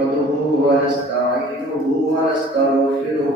نحمده ونستعينه ونستغفره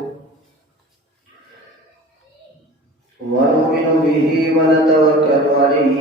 ونؤمن به ونتوكل عليه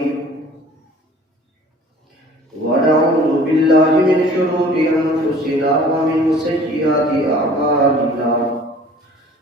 ونعوذ بالله من شرور أنفسنا ومن سيئات أعمالنا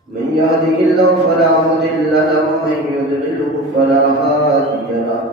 من يهده الله فلا مضل له ومن يضلله فلا هادي له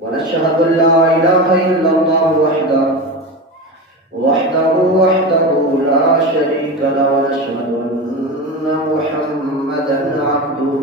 ونشهد أن لا إله إلا الله وحده لا شريك له ونشهد أن محمدا عبده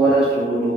ورسوله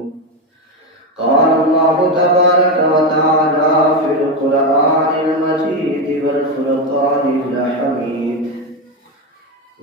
قال الله تبارك وتعالى في القرآن المجيد والفرقان الحميد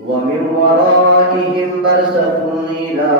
ومن ورائهم برزخ إلى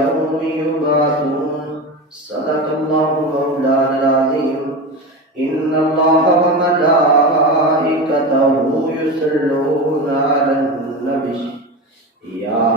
يوم يبعثون صدق الله مولانا العظيم إن الله وملائكته يصلون على النبي يا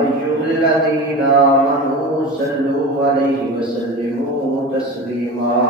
أيها الذين آمنوا صلوا عليه وسلموا تسليما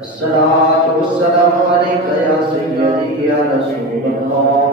الصلاة والسلام عليك يا سيدي يا رسول الله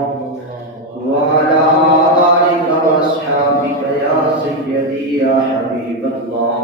وعلى آلك وأصحابك يا سيدي يا حبيب الله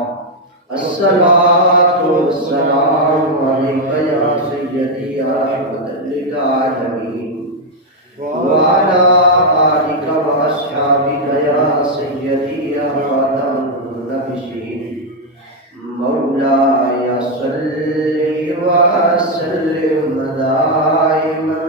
الصلاة والسلام عليك يا سيدي يا رحمة للعالمين وعلى آلك وأصحابك يا سيدي يا خاتم النبيين مولاي صل وسلم دائما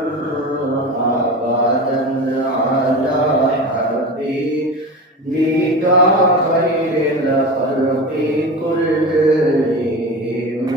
أبدا على حبيبك خير الخلق كلهم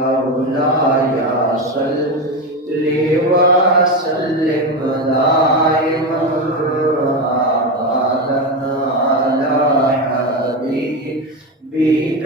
مولاي صل وسلم دائما أبدا على حبيبك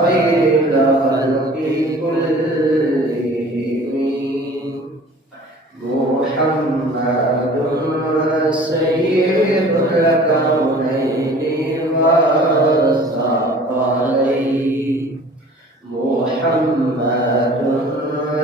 خير الخلق كلهم محمد سيد الكونين والثقلين محمد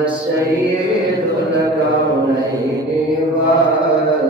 سيد الكونين والثقلين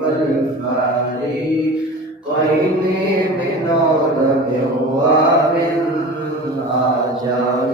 والفريقين من عرب ومن عجم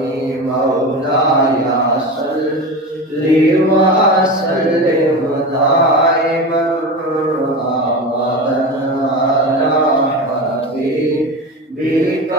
مولاي صل وسلم دائما أبدا على حبيبك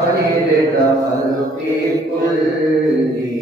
خير الخلق كلهم.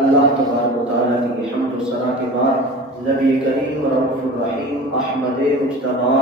اللہ تبارک و تعالیٰ کی حمد و ثنا کے بعد نبی کریم رؤوف الرحیم احمد مجتبی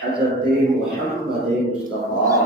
حضرت محمد مصطفیٰ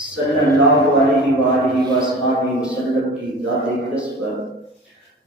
صلی اللہ علیہ وآلہ وصحبہ وسلم کی ذات اقدس پر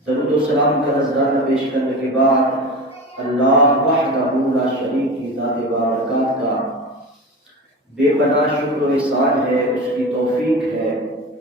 درود و سلام کا نذرانہ پیش کرنے کے بعد اللہ وحدہ لا شریک کی ذات بابرکات کا بے پناہ شکر و احسان ہے، اس کی توفیق ہے،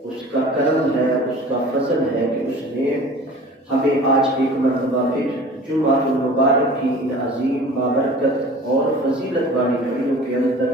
اس کا کرم ہے، اس کا فضل ہے کہ اس نے ہمیں آج ایک مرتبہ پھر جمعۃ المبارک کی ان عظیم بابرکت اور فضیلت والی گھڑیوں کے اندر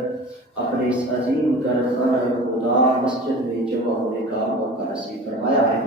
اپنے اس عظیم کارخانہ خدا مسجد میں جمع ہونے کا موقع نصیب فرمایا ہے۔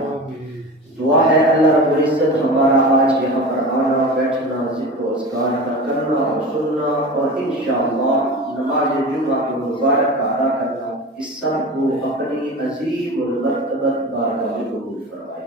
دعا ہے اللہ رب العزت ہمارا آج یہاں پر آنا، بیٹھنا، ذکر و اذکار کا کرنا اور سننا اور انشاءاللہ نماز جمعہ مبارک کا ادا کرنا، اس سب کو اپنی عظیم المرتبت بارگاہ میں قبول فرمائے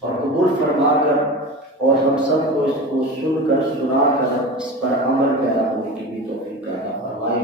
اور قبول فرما کر اور ہم سب کو اس کو سن کر سنا کر اس پر عمل پیدا ہونے کی بھی توفیق عطا فرمائے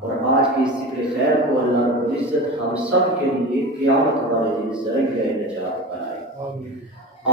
اور آج کی اس ذکر خیر کو اللہ رب العزت ہم سب کے لیے قیامت والے دن ذریعہ نجات بنائے،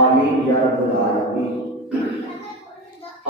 آمین یا رب العالمین۔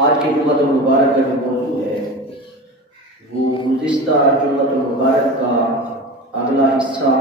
آج کی جمعۃ المبارک کا جو موضوع ہے وہ گزشتہ جمعۃ المبارک کا اگلا حصہ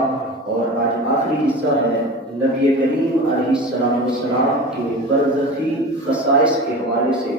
اور آج آخری حصہ ہے نبی کریم علیہ السلام کے برزخی خصائص کے حوالے سے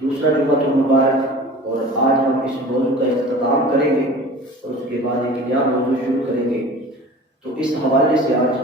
دوسرا جمعۃ المبارک، اور آج ہم اس موضوع کا اختتام کریں گے اور اس کے بعد ایک نیا موضوع شروع کریں گے۔ تو اس حوالے سے آج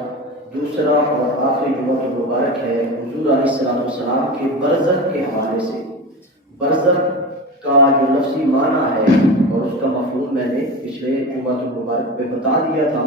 دوسرا اور آخری جمعۃ المبارک ہے حضور علیہ السلام کے برزخ کے حوالے سے۔ برزخ کا جو لفظی معنی ہے اور اس کا مفہوم میں نے پچھلے جمعۃ المبارک پہ بتا دیا تھا،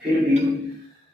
پھر بھی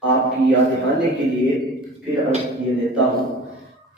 آپ کی یاد دہانی کے لیے پھر عرض یہ دیتا ہوں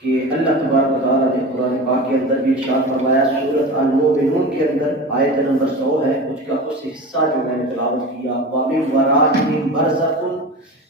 کہ اللہ تبارک و تعالیٰ نے قرآن پاک کے اندر بھی ارشاد فرمایا، سورۃ المؤمنون کے اندر آیت نمبر 100 ہے، اس کا کچھ حصہ جو میں نے تلاوت کیا، وَمِن وَرَائِهِم بَرْزَخٌ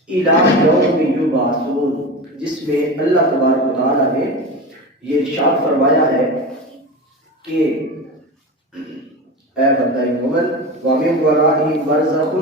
إِلَىٰ يَوْمِ يُبْعَثُونَ، جس میں اللہ تبارک و تعالیٰ نے یہ ارشاد فرمایا ہے کہ اے بندہ مومن، وَمِن وَرَائِهِم بَرْزَخٌ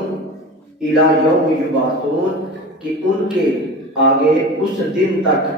إِلَىٰ يَوْمِ يُبْعَثُونَ، کہ ان کے آگے اس دن تک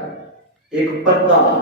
ایک پردہ ہے،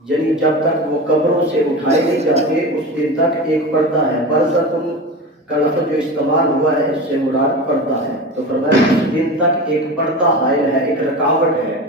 یعنی جب تک وہ قبروں سے اٹھائے نہیں جاتے اس دن تک ایک پردہ ہے۔ برزخ کا لفظ جو استعمال ہوا ہے اس سے مراد پردہ ہے، تو فرمایا اس دن تک ایک پردہ حائل ہے، ایک رکاوٹ ہے،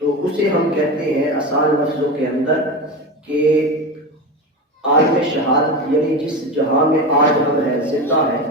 تو اسے ہم کہتے ہیں آسان لفظوں کے اندر کہ عالم شہادت، یعنی جس جہاں میں آج ہم ہیں زندہ ہے،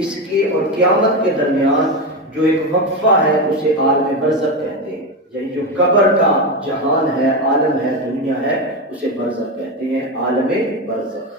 اس کے اور قیامت کے درمیان جو ایک وقفہ ہے اسے عالم برزخ کہتے ہیں، یعنی جو قبر کا جہان ہے، عالم ہے، دنیا ہے، اسے برزخ کہتے ہیں، عالم برزخ۔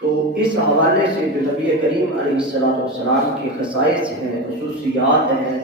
تو اس حوالے سے جو نبی کریم علیہ السلام کے خصائص ہیں، خصوصیات ہیں،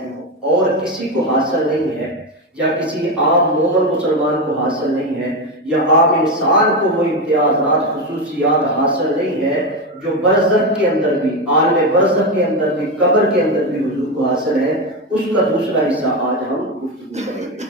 اور کسی کو حاصل نہیں ہے، یا کسی عام مومن مسلمان کو حاصل نہیں ہے، یا عام انسان کو وہ امتیازات خصوصیات حاصل نہیں ہے جو برزخ کے اندر بھی، عالم برزخ کے اندر بھی، قبر کے اندر بھی حضور کو حاصل ہے، اس کا دوسرا حصہ آج ہم گفتگو کریں گے۔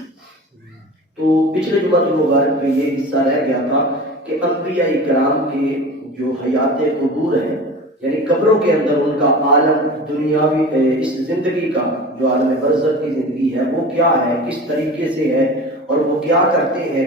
تو پچھلے جمعہ المبارک میں یہ حصہ رہ گیا تھا کہ انبیاء کرام کے جو حیات قبور ہیں، یعنی قبروں کے اندر ان کا عالم دنیاوی اس زندگی کا جو عالم برزخ کی زندگی ہے وہ کیا ہے، کس طریقے سے ہے، اور وہ کیا کرتے ہیں،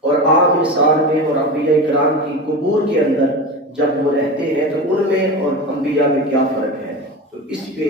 اور عام انسان میں اور انبیاء کرام کی قبور کے اندر جب وہ رہتے ہیں تو ان میں اور انبیاء میں کیا فرق ہے۔ تو اس پہ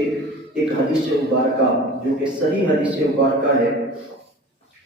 ایک حدیث مبارکہ جو کہ صحیح حدیث مبارکہ ہے،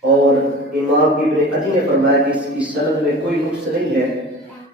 اور امام ابن عدی نے فرمایا کہ اس کی سند میں کوئی نقص نہیں ہے،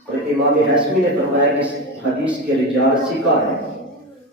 اور امام حسمی نے فرمایا کہ اس حدیث کے رجال ثقہ ہے،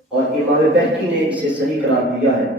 اور امام بہقی نے اسے صحیح قرار دیا ہے۔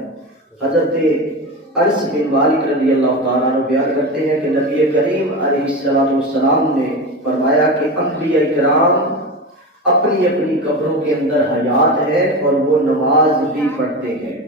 حضرت انس بن مالک رضی اللہ تعالیٰ عنہ بیان کرتے ہیں کہ نبی کریم علیہ السلام نے فرمایا کہ انبیاء کرام اپنی اپنی قبروں کے اندر حیات ہے اور وہ نماز بھی پڑھتے ہیں،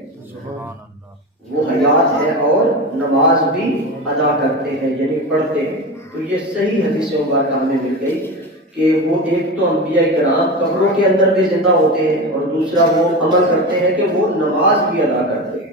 وہ حیات ہے اور نماز بھی ادا کرتے ہیں، یعنی پڑھتے ہیں۔ تو یہ صحیح حدیث مبارکہ ہمیں مل گئی کہ وہ ایک تو انبیاء کرام قبروں کے اندر بھی زندہ ہوتے ہیں، اور دوسرا وہ عمل کرتے ہیں کہ وہ نماز بھی ادا کرتے ہیں۔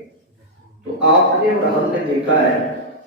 تو آپ نے اور ہم نے دیکھا ہے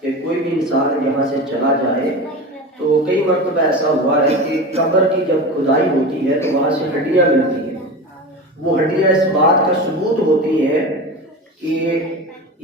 کہ کوئی بھی انسان یہاں سے چلا جائے تو کئی مرتبہ ایسا ہوا ہے کہ قبر کی جب کھدائی ہوتی ہے تو وہاں سے ہڈیاں ملتی ہیں، وہ ہڈیاں اس بات کا ثبوت ہوتی ہے کہ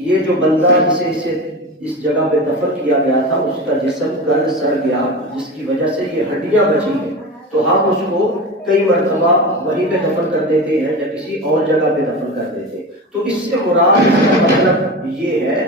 یہ جو بندہ جسے اس جگہ پہ دفن کیا گیا تھا اس کا جسم گل سڑ گیا، جس کی وجہ سے یہ ہڈیاں بچی ہیں، تو ہم اس کو کئی مرتبہ وہیں پہ دفن کر دیتے ہیں یا کسی اور جگہ پہ دفن کر دیتے ہیں۔ تو اس سے مراد کا مطلب یہ ہے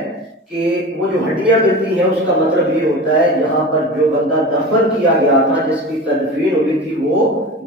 کہ وہ جو ہڈیاں ملتی ہیں اس کا مطلب یہ ہوتا ہے یہاں پر جو بندہ دفن کیا گیا تھا، جس کی تدفین ہوئی تھی، وہ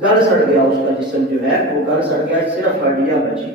گل سڑ گیا، اس کا جسم جو ہے وہ گل سڑ گیا، صرف ہڈیاں بچی۔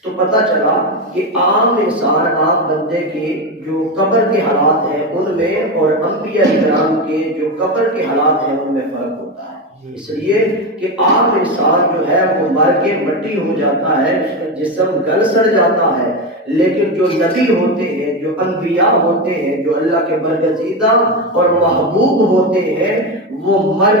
تو پتہ چلا کہ عام انسان، عام بندے کے جو قبر کے حالات ہیں ان میں اور انبیاء کرام کے جو قبر کے حالات ہیں ان میں فرق ہوتا ہے، اس لیے کہ عام انسان جو ہے وہ مر کے مٹی ہو جاتا ہے، اس کا جسم گل سڑ جاتا ہے، لیکن جو نبی ہوتے ہیں، جو انبیاء ہوتے ہیں، جو اللہ کے برگزیدہ اور محبوب ہوتے ہیں، وہ مر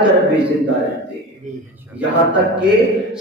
کر بھی زندہ رہتے ہیں، یہاں تک کہ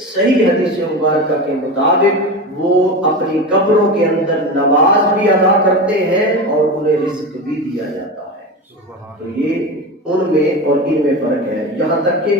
صحیح حدیث مبارکہ کے مطابق وہ اپنی قبروں کے اندر نماز بھی ادا کرتے ہیں اور انہیں رزق بھی دیا جاتا ہے۔ تو یہ ان میں اور ان میں فرق ہے، یہاں تک کہ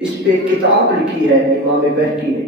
اس پہ کتاب لکھی ہے امام بہقی نے،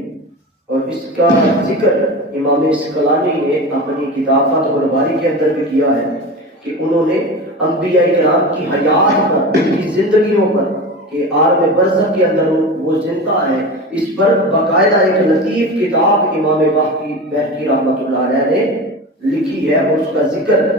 اور اس کا ذکر امام اسقلانی نے اپنی کتاب فتح الباری کے اندر بھی کیا ہے کہ انہوں نے انبیاء کرام کی حیات پر، ان کی زندگیوں پر، کہ عالم برزخ کے اندر وہ زندہ ہے، اس پر باقاعدہ ایک لطیف کتاب امام بہقی رحمۃ اللہ علیہ نے لکھی ہے، اور اس کا ذکر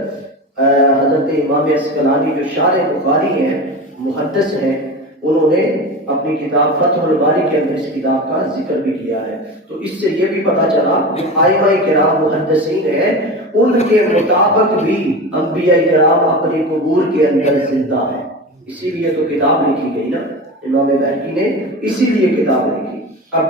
حضرت امام اسقلانی جو شارح بخاری ہیں، محدث ہیں، انہوں نے اپنی کتاب فتح الباری کے اندر اس کتاب کا ذکر بھی کیا ہے۔ تو اس سے یہ بھی پتہ چلا کہ ائمہ کرام محدثین ہیں، ان کے مطابق بھی انبیاء کرام اپنی قبور کے اندر زندہ ہیں، اسی لیے تو کتاب لکھی گئی نا، امام بہقی نے اسی لیے کتاب لکھی۔ اب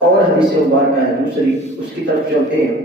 اور حدیث مبارکہ ہے دوسری، اس کی طرف چلتے ہیں۔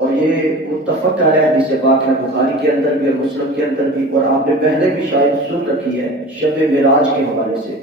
اور یہ متفق علیہ حدیث پاک ہے، بخاری کے اندر بھی اور مسلم کے اندر بھی، اور آپ نے پہلے بھی شاید سن رکھی ہے شب معراج کے حوالے سے۔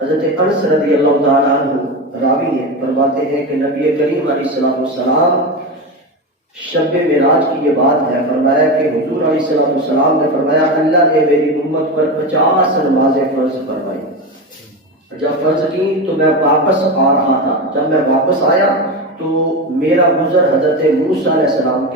حضرت انس رضی اللہ تعالیٰ عنہ راوی ہیں، فرماتے ہیں کہ نبی کریم علیہ السلام شب معراج کی یہ بات ہے، فرمایا کہ حضور علیہ السلام نے فرمایا اللہ نے میری امت پر 50 نمازیں فرض فرمائی۔ جب فرض کی تو میں واپس آ رہا تھا، جب میں واپس آیا تو میرا گزر حضرت موسیٰ علیہ السلام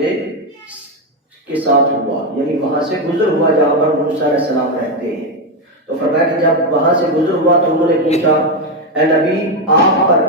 کے ساتھ ہوا، یعنی وہاں سے گزر ہوا جہاں پر موسیٰ علیہ السلام رہتے ہیں۔ تو فرمایا کہ جب وہاں سے گزر ہوا تو انہوں نے پوچھا اے نبی آپ پر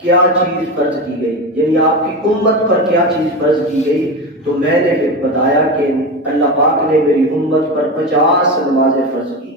کیا چیز فرض کی گئی، یعنی آپ کی امت پر کیا چیز فرض کی گئی؟ تو میں نے بتایا کہ اللہ پاک نے میری امت پر 50 نمازیں فرض کی۔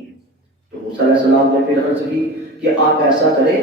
تو موسیٰ علیہ السلام نے پھر عرض کی کہ آپ ایسا کریں،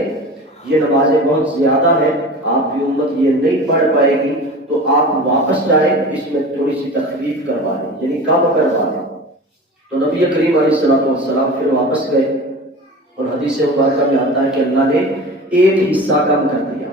یہ نمازیں بہت زیادہ ہیں، آپ کی امت یہ نہیں پڑھ پائے گی، تو آپ واپس جائیں، اس میں تھوڑی سی تخفیف کروا دیں، یعنی کم کروا دیں۔ تو نبی کریم علیہ السلام پھر واپس گئے، اور حدیث مبارکہ میں آتا ہے کہ اللہ نے ایک حصہ کم کر دیا،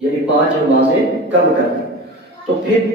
یعنی 5 نمازیں کم کر دی۔ تو پھر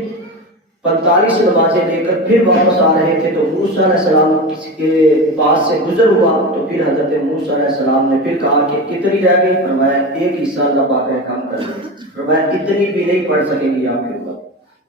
45 نمازیں لے کر پھر واپس آ رہے تھے، تو موسیٰ علیہ السلام کے پاس سے گزر ہوا، تو پھر حضرت موسیٰ علیہ السلام نے پھر کہا کہ کتنی رہ گئی؟ فرمایا ایک حصہ اللہ پاک نے کم کر دیا۔ فرمایا اتنی بھی نہیں پڑھ سکیں گی آپ کے اوپر،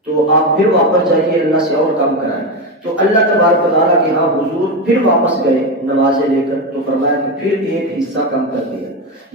تو آپ پھر واپس جائیے اللہ سے اور کم کرائیں۔ تو اللہ تبارک و تعالیٰ کہ ہاں حضور پھر واپس گئے نمازیں لے کر، تو فرمایا کہ پھر ایک حصہ کم کر دیا،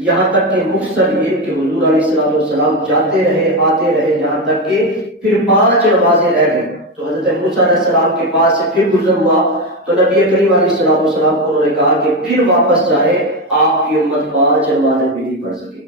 یہاں تک کہ مختصر یہ کہ حضور علیہ السلام جاتے رہے آتے رہے، یہاں تک کہ پھر 5 نمازیں رہ گئی۔ تو حضرت موسیٰ علیہ السلام کے پاس سے پھر گزر ہوا، تو نبی کریم علیہ السلام کو انہوں نے کہا کہ پھر واپس جائے، آپ کی امت 5 نمازیں بھی نہیں پڑھ سکے،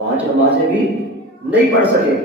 5 نمازیں بھی نہیں پڑھ سکے۔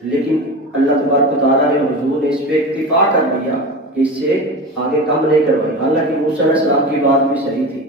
لیکن اللہ تبارک و تعالیٰ نے حضور نے اس پہ اکتفا کر دیا کہ اس سے آگے کم نہیں کروائی۔ حالانکہ موسیٰ علیہ السلام کی بات بھی صحیح تھی،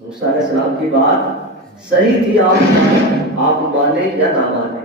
موسیٰ علیہ السلام کی بات صحیح تھی، آپ مانے یا نہ مانے۔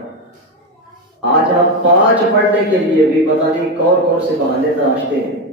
آج ہم 5 پڑھنے کے لیے بھی پتہ نہیں کون کون سے بہانے تراشتے ہیں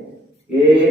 کہ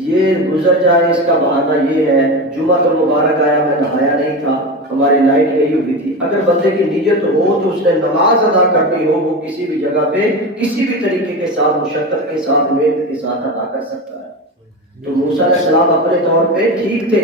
یہ گزر جائے، اس کا بہانہ یہ ہے جمعہ کا مبارک آیا میں نہایا نہیں تھا، ہماری لائٹ گئی ہوئی تھی۔ اگر بندے کی نیت ہو تو اس نے نماز ادا کرنی ہو، وہ کسی بھی جگہ پہ کسی بھی طریقے کے ساتھ مشقت کے ساتھ محنت کے ساتھ ادا کر سکتا ہے۔ تو موسیٰ علیہ السلام اپنے طور پہ ٹھیک تھے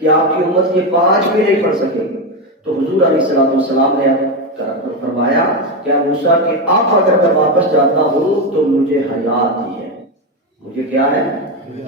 کہ آپ کی امت یہ 5 بھی نہیں پڑھ سکے گی۔ تو حضور علیہ السلام نے فرمایا کہ موسیٰ کہ آپ اگر میں واپس جاتا ہوں تو مجھے حیا آتی ہے، مجھے کیا ہے؟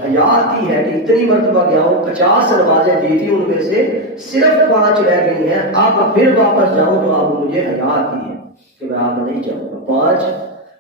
حیا آتی ہے کہ اتنی مرتبہ گیا ہوں، 50 نمازیں دی تھی، ان میں سے صرف 5 رہ گئی ہیں، آپ پھر واپس جاؤں تو آپ مجھے حیا آتی ہے کہ میں آپ نہیں جاؤں گا۔ 5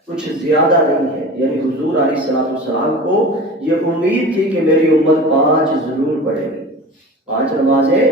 کچھ زیادہ نہیں ہے، یعنی حضور علیہ السلام کو یہ امید تھی کہ میری امت 5 ضرور پڑھے گی، 5 نمازیں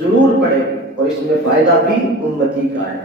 ضرور پڑھے گی، اور اس میں فائدہ بھی امتی کا ہے۔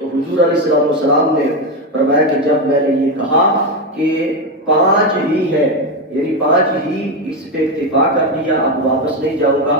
تو حضور علیہ السلام نے فرمایا کہ جب میں نے یہ کہا کہ 5 ہی ہے، یعنی 5 ہی، اس پہ اکتفا کر دیا، اب واپس نہیں جاؤں گا،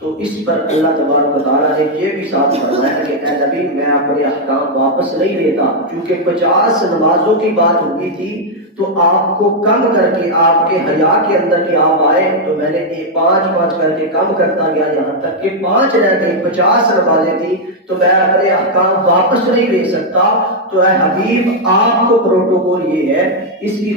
تو اس پر اللہ تبارک و تعالیٰ نے یہ بھی ساتھ فرمایا کہ اے نبی میں اپنے احکام واپس نہیں لیتا، چونکہ 50 نمازوں کی بات ہوئی تھی تو آپ کو کم کر کے آپ کے حیا کے اندر کہ آپ آئے تو میں نے 5 کر کے کم کرتا گیا، یہاں تک کہ 5 رہ گئی، 50 نمازیں تھی، تو میں اپنے احکام واپس نہیں لے سکتا۔ تو اے حبیب آپ کو پروٹوکول یہ ہے، اس کی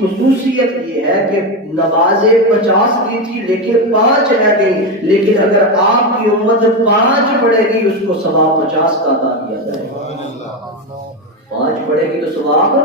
خصوصیت یہ ہے کہ نمازیں 50 کی تھی لیکن 5 رہ گئی، لیکن اگر آپ کی امت 5 پڑھے گی اس کو ثواب 50 کا عطا کیا جائے گا، 5 پڑھے گی تو ثواب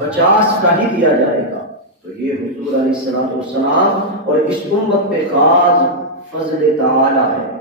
50 کا ہی دیا جائے گا۔ تو یہ حضور علیہ السلام اور اس امت پہ خاص فضل تعالی ہے۔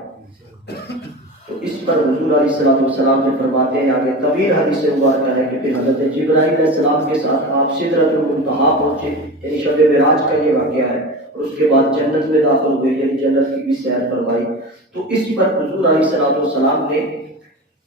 تو اس پر حضور علیہ السلام نے فرماتے ہیں، آگے طویل حدیث مبارکہ ہے کہ پھر حضرت جبرائیل علیہ السلام کے ساتھ آپ سدرۃ المنتہا پہنچے، یعنی شب معراج کا یہ واقعہ ہے، اور اس کے بعد جنت میں داخل ہوئے، یعنی جنت کی بھی سیر فرمائی۔ تو اس پر حضور علیہ السلام نے،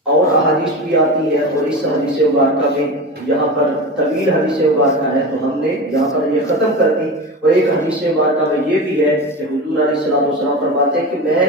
اور احادیث بھی آتی ہے، اور اس حدیث مبارکہ میں یہاں پر طویل حدیث مبارکہ ہے تو ہم نے یہاں پر یہ ختم کر دی۔ اور ایک حدیث مبارکہ میں یہ بھی ہے کہ حضور علیہ السلام فرماتے ہیں کہ میں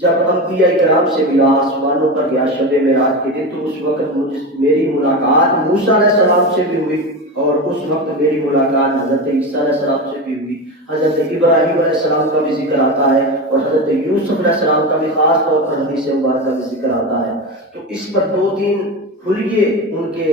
جب انبیاء کرام سے ملا، آسمانوں پر گیا شب معراج کے دن، تو اس وقت میری ملاقات موسیٰ علیہ السلام سے بھی ہوئی، اور اس وقت میری ملاقات حضرت عیسیٰ علیہ السلام سے بھی ہوئی۔ حضرت ابراہیم علیہ السلام کا بھی ذکر آتا ہے، اور حضرت یوسف علیہ السلام کا بھی خاص طور پر حدیث مبارکہ کا ذکر آتا ہے۔ تو اس پر 2-3 حلیے ان کے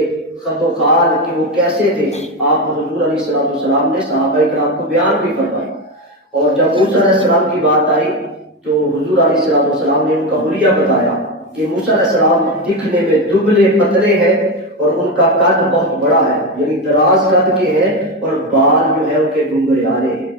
خط و خال کہ وہ کیسے تھے، آپ حضور علیہ السلام نے صحابہ کرام کو بیان بھی فرمائی۔ اور جب موسیٰ علیہ السلام کی بات آئی تو حضور علیہ السلام نے ان کا حلیہ بتایا کہ موسیٰ علیہ السلام دکھنے میں دبلے پتلے ہیں، اور ان کا قد بہت بڑا ہے، یعنی دراز قد کے ہیں، اور بال جو ہے ان کے گنگریالے ہیں،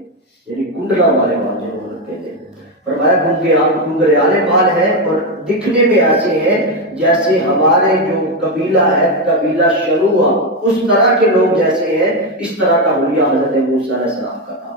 یعنی کنڈلا والے بال جو ان کے ہیں۔ فرمایا گنگریالے بال ہیں، اور دکھنے میں ایسے ہیں جیسے ہمارے جو قبیلہ ہے، قبیلہ شروع، اس طرح کے لوگ جیسے ہیں، اس طرح کا حلیہ حضرت موسیٰ علیہ السلام کا تھا۔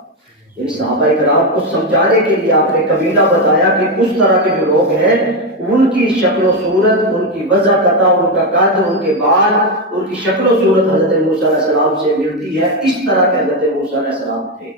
یعنی صحابہ کرام کو سمجھانے کے لیے آپ نے قبیلہ بتایا کہ اس طرح کے جو لوگ ہیں ان کی شکل و صورت، ان کی وضع قطع، ان کا قد، ان کے بال، ان کی شکل و صورت حضرت موسیٰ علیہ السلام سے ملتی ہے، اس طرح کے حضرت موسیٰ علیہ السلام تھے۔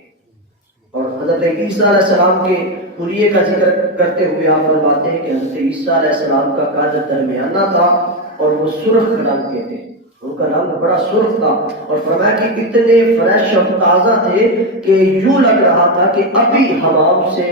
اور حضرت عیسیٰ علیہ السلام کے حلیے کا ذکر کرتے ہوئے آپ فرماتے ہیں کہ حضرت عیسیٰ علیہ السلام کا قد درمیانہ تھا، اور وہ سرخ رنگ کے تھے، ان کا رنگ بڑا سرخ تھا، اور فرمایا کہ اتنے فریش اور تازہ تھے کہ یوں لگ رہا تھا کہ ابھی حمام سے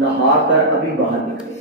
نہا کر ابھی باہر نکلے،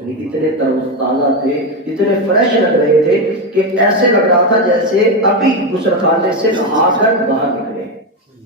یعنی اتنے تازہ تھے، اتنے فریش لگ رہے تھے کہ ایسے لگ رہا تھا جیسے ابھی غسل خانے سے نہا کر باہر نکلے۔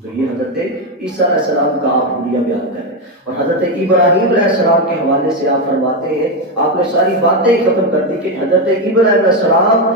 تو یہ حضرت عیسیٰ علیہ السلام کا آپ حلیہ بیان کریں۔ اور حضرت ابراہیم علیہ السلام کے حوالے سے آپ فرماتے ہیں، آپ نے ساری باتیں ختم کر دی کہ حضرت ابراہیم علیہ السلام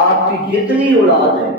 آپ کی جتنی اولاد ہے،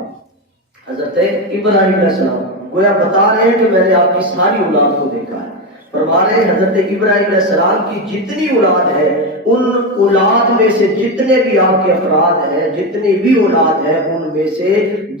حضرت ابراہیم علیہ السلام گویا بتا رہے ہیں کہ میں نے آپ کی ساری اولاد کو دیکھا ہے۔ فرما رہے ہیں حضرت ابراہیم علیہ السلام کی جتنی اولاد ہے، ان اولاد میں سے جتنے بھی آپ کے افراد ہیں، جتنی بھی اولاد ہے، ان میں سے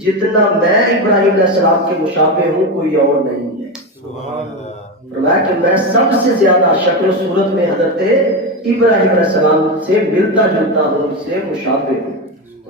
جتنا میں ابراہیم علیہ السلام کے مشابہ ہوں کوئی اور نہیں ہے۔ فرمایا کہ میں سب سے زیادہ شکل و صورت میں حضرت ابراہیم علیہ السلام سے ملتا جلتا ہوں، ان سے مشابہ ہوں۔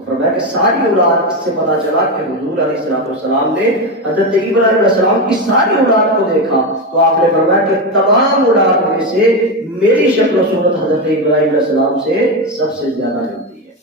فرمایا کہ ساری اولاد سے پتا چلا کہ حضور علیہ السلام نے حضرت ابراہیم علیہ السلام کی ساری اولاد کو دیکھا، تو آپ نے فرمایا کہ تمام اولاد میں سے میری شکل و صورت حضرت ابراہیم علیہ السلام سے سب سے زیادہ ملتی ہے۔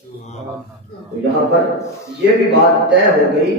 تو یہاں پر یہ بھی بات طے ہو گئی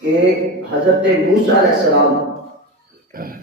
کہ حضرت موسیٰ علیہ السلام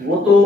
وہ تو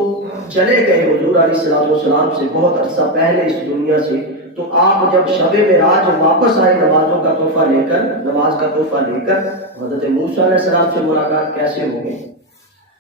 چلے گئے حضور علیہ السلام سے بہت عرصہ پہلے اس دنیا سے، تو آپ جب شب معراج واپس آئے نمازوں کا تحفہ لے کر، نماز کا تحفہ لے کر، حضرت موسیٰ علیہ السلام سے ملاقات کیسے ہو گئی؟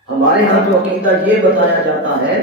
ہمارے ہاں تو عقیدہ یہ بتایا جاتا ہے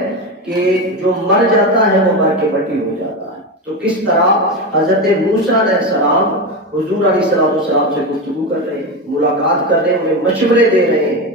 کہ جو مر جاتا ہے وہ مر کے مٹی ہو جاتا ہے، تو کس طرح حضرت موسیٰ علیہ السلام حضور علیہ السلام سے گفتگو کر رہے ہیں، ملاقات کر رہے ہیں، انہیں مشورے دے رہے ہیں۔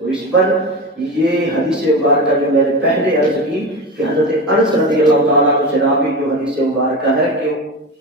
تو اس پر یہ حدیث مبارکہ جو میں نے پہلے عرض کی کہ حضرت انس رضی اللہ تعالیٰ عنہ سے راوی جو حدیث مبارکہ ہے کہ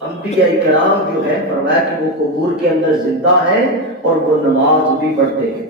انبیاء کرام جو ہے فرمایا کہ وہ قبور کے اندر زندہ ہیں اور وہ نماز بھی پڑھتے ہیں۔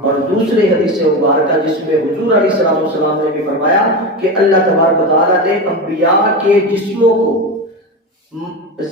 اور دوسری حدیث مبارکہ جس میں حضور علیہ السلام نے بھی فرمایا کہ اللہ تبارک و تعالیٰ نے انبیاء کے جسموں کو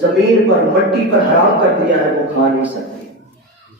زمین پر مٹی پر حرام کر دیا ہے، وہ کھا نہیں سکتے۔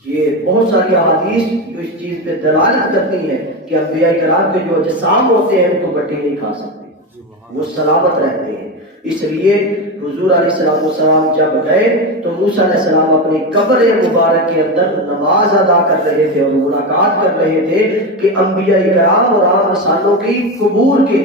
یہ بہت ساری احادیث جو اس چیز پہ دلالت کرتی ہیں کہ انبیاء کرام کے جو اجسام ہوتے ہیں ان کو مٹی نہیں کھا سکتے، وہ سلامت رہتے ہیں۔ اس لیے حضور علیہ السلام جب گئے تو موسیٰ علیہ السلام اپنی قبر مبارک کے اندر نماز ادا کر رہے تھے اور ملاقات کر رہے تھے کہ انبیاء کرام اور عام انسانوں کی قبور کے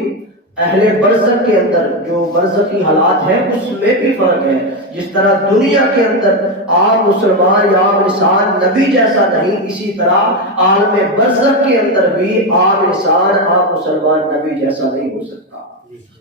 اہل برزخ کے اندر جو برزخی حالات ہیں اس میں بھی فرق ہے۔ جس طرح دنیا کے اندر عام مسلمان یا عام انسان نبی جیسا نہیں، اسی طرح عالم برزخ کے اندر بھی عام انسان عام مسلمان نبی جیسا نہیں ہو سکتا۔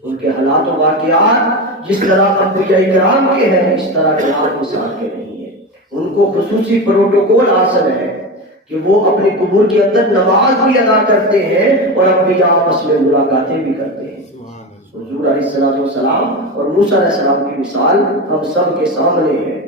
ان کے حالات و واقعات جس طرح انبیاء کرام کے ہیں اس طرح کے عام انسان کے نہیں ہیں۔ ان کو خصوصی پروٹوکول حاصل ہے کہ وہ اپنی قبور کے اندر نماز بھی ادا کرتے ہیں اور انبیاء آپس میں ملاقاتیں بھی کرتے ہیں۔ حضور علیہ السلام اور موسیٰ علیہ السلام کی مثال ہم سب کے سامنے ہے۔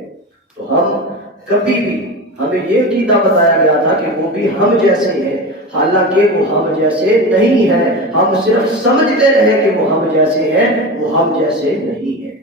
تو ہم کبھی بھی ہمیں یہ عقیدہ بتایا گیا تھا کہ وہ بھی ہم جیسے ہیں، حالانکہ وہ ہم جیسے نہیں ہیں، ہم صرف سمجھتے رہے کہ وہ ہم جیسے ہیں، وہ ہم جیسے نہیں ہیں۔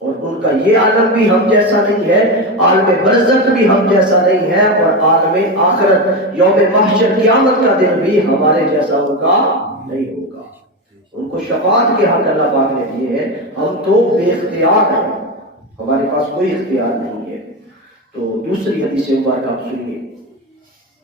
اور ان کا یہ عالم بھی ہم جیسا نہیں ہے، عالم برزخ بھی ہم جیسا نہیں ہے، اور عالم آخرت یوم محشر قیامت کا دن بھی ہمارے جیسا ہوگا نہیں ہوگا۔ ان کو شفاعت کے حق اللہ پاک نے دیے ہیں، ہم تو بے اختیار ہیں، ہمارے پاس کوئی اختیار نہیں ہے۔ تو دوسری حدیث مبارکہ آپ سنیے،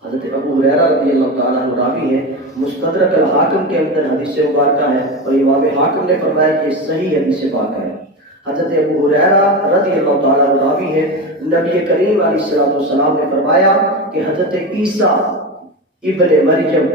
حضرت ابو ہریرہ رضی اللہ تعالیٰ عنہ راوی ہے، مستدرک الحاکم کے اندر حدیث مبارکہ ہے، اور امام حاکم نے فرمایا کہ یہ صحیح حدیث پاک ہے۔ حضرت ابو ہریرہ رضی اللہ تعالیٰ عنہ راوی ہے، نبی کریم علیہ السلام نے فرمایا کہ حضرت عیسیٰ ابن مریم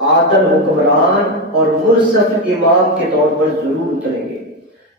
عادل حکمران اور منصف امام کے طور پر ضرور اتریں گے۔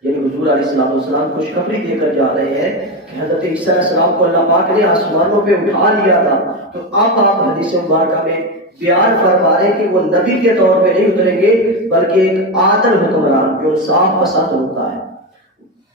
یعنی حضور علیہ السلام خوشخبری دے کر جا رہے ہیں کہ حضرت عیسیٰ علیہ السلام کو اللہ پاک نے آسمانوں پہ اٹھا لیا تھا، تو اب آپ حدیث مبارکہ میں بیان فرما رہے ہیں کہ وہ نبی کے طور پہ نہیں اتریں گے، بلکہ ایک عادل حکمران جو انصاف پسند ہوتا ہے،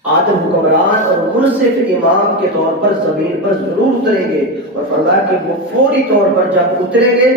عادل حکمران اور منصف امام کے طور پر زمین پر ضرور اتریں گے۔ اور فرمایا کہ وہ فوری طور پر جب اتریں گے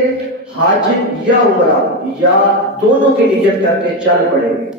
حج یا عمرہ یا دونوں کی نیت کر کے چل پڑیں گے،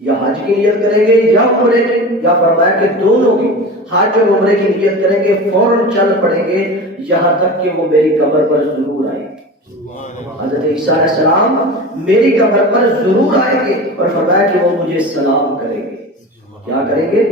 یا حج کی نیت کریں گے یا عمرے کی، یا فرمایا کہ دونوں کی، حج اور عمرے کی نیت کریں گے، فوراً چل پڑیں گے یہاں تک کہ وہ میری قبر پر ضرور آئیں گے۔ حضرت عیسیٰ علیہ السلام میری قبر پر ضرور آئیں گے، اور فرمایا کہ وہ مجھے سلام کریں گے۔ کیا کریں گے؟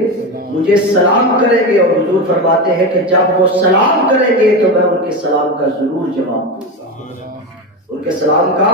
مجھے سلام کریں گے، اور حضور فرماتے ہیں کہ جب وہ سلام کریں گے تو میں ان کے سلام کا ضرور جواب دوں گا، ان کے سلام کا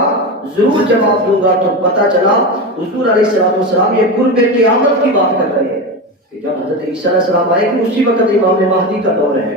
ضرور جواب دوں گا۔ تو پتہ چلا حضور علیہ السلام یہ قرب قیامت کی بات کر رہے ہیں کہ جب حضرت عیسیٰ علیہ السلام آئے کہ اسی وقت امام مہدی کا دور ہے،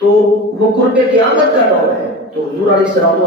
تو وہ قرب قیامت کا دور ہے۔ تو حضور علیہ السلام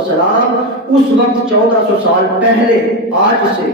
اس وقت 1400 سال پہلے آج سے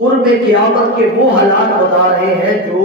قرب قیامت کے وہ حالات بتا رہے ہیں جو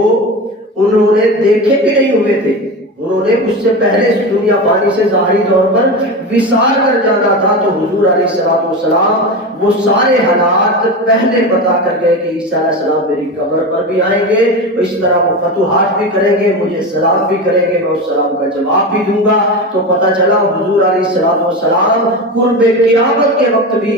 انہوں نے دیکھے بھی نہیں ہوئے تھے، انہوں نے اس سے پہلے اس دنیا پانی سے ظاہری طور پر وصال کر جانا تھا۔ تو حضور علیہ السلام وہ سارے حالات پہلے بتا کر گئے کہ عیسیٰ علیہ السلام میری قبر پر بھی آئیں گے، اس طرح وہ فتوحات بھی کریں گے، مجھے سلام بھی کریں گے، میں اس سلام کا جواب بھی دوں گا۔ تو پتہ چلا حضور علیہ السلام قرب قیامت کے وقت بھی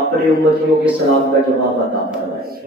اپنے امتیوں کے سلام کا جواب عطا فرمائیں گے۔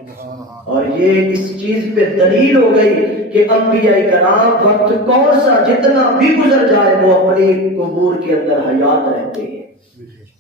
اور یہ اس چیز پہ دلیل ہو گئی کہ انبیاء کرام وقت کون سا جتنا بھی گزر جائے وہ اپنی قبور کے اندر حیات رہتے ہیں۔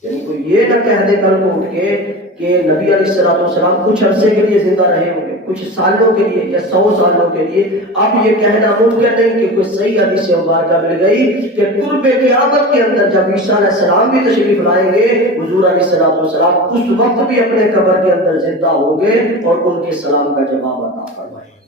یعنی کوئی یہ نہ کہہ دے کل کو اٹھ کے کہ نبی علیہ السلام کچھ عرصے کے لیے زندہ رہے ہوں گے، کچھ سالوں کے لیے یا 100 سالوں کے لیے۔ اب یہ کہنا ممکن نہیں کہ کوئی صحیح حدیث مبارکہ مل گئی کہ قرب قیامت کے اندر جب عیسیٰ علیہ السلام بھی تشریف لائیں گے، حضور علیہ السلام اس وقت بھی اپنے قبر کے اندر زندہ ہوں گے اور ان کے سلام کا جواب عطا فرمائیں گے۔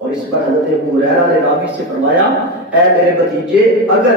اور اس پر حضرت ابو ہریرہ نے راوی سے فرمایا، اے میرے بھتیجے، اگر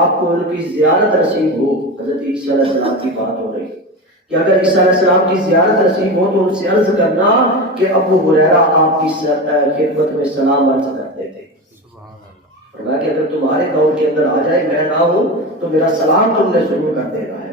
آپ کو ان کی زیارت نصیب ہو، حضرت عیسیٰ علیہ السلام کی بات ہو رہی کہ اگر عیسیٰ علیہ السلام کی زیارت نصیب ہو تو ان سے عرض کرنا کہ ابو ہریرہ آپ کی خدمت میں سلام عرض کرتے تھے۔ فرمایا کہ اگر تمہارے دور کے اندر آ جائے میں نہ ہوں تو میرا سلام تم نے ضرور کر دینا ہے۔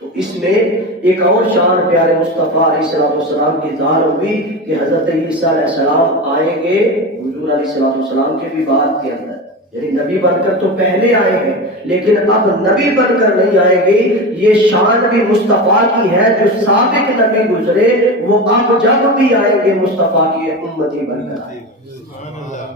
تو اس میں ایک اور شان پیارے مصطفیٰ علیہ السلام کی ظاہر ہوئی کہ حضرت عیسیٰ علیہ السلام آئیں گے حضور علیہ السلام کے بھی بعد کے اندر، یعنی نبی بن کر تو پہلے آئے ہیں لیکن اب نبی بن کر نہیں آئیں گے۔ یہ شان بھی مصطفیٰ کی ہے، جو سابق نبی گزرے وہ اب جب بھی آئیں گے مصطفیٰ کی امتی بن کر آئیں گے،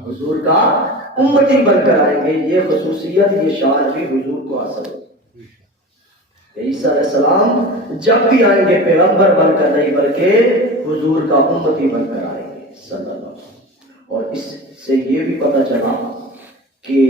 حضور کا امتی بن کر آئیں گے۔ یہ خصوصیت، یہ شان بھی حضور کو حاصل ہے۔ عیسیٰ علیہ السلام جب بھی آئیں گے پیغمبر بن کر نہیں بلکہ حضور کا امتی بن کر آئیں گے صلی اللہ علیہ وسلم۔ اور اس سے یہ بھی پتہ چلا کہ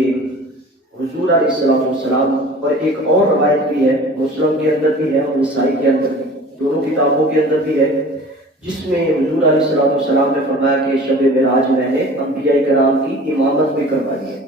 حضور علیہ السلام، اور ایک اور روایت بھی ہے، مسلم کے اندر بھی ہے اور نسائی کے اندر بھی، دونوں کتابوں کے اندر بھی ہے، جس میں حضور علیہ السلام نے فرمایا کہ شب معراج میں نے انبیاء کرام کی امامت بھی کروائی ہے۔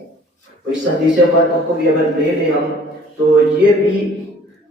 تو اس حدیث مبارکہ کو بھی اگر لے لیں ہم تو یہ بھی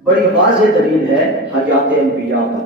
بڑی واضح دلیل ہے حیات انبیاء پر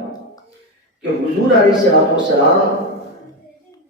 کہ حضور علیہ السلام،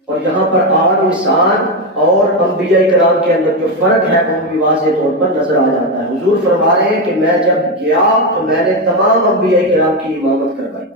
اور یہاں پر عام انسان اور انبیاء کرام کے اندر جو فرق ہے وہ بھی واضح طور پر نظر آ جاتا ہے۔ حضور فرما رہے ہیں کہ میں جب گیا تو میں نے تمام انبیاء کرام کی امامت کروائی،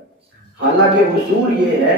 حالانکہ حضور یہ ہے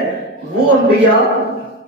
وہ انبیاء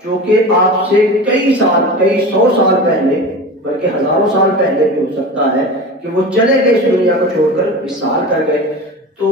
جو کہ آپ سے کئی سو سال پہلے بلکہ ہزاروں سال پہلے بھی ہو سکتا ہے کہ وہ چلے گئے اس دنیا کو چھوڑ کر وصال کر گئے، تو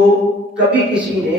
کبھی کسی نے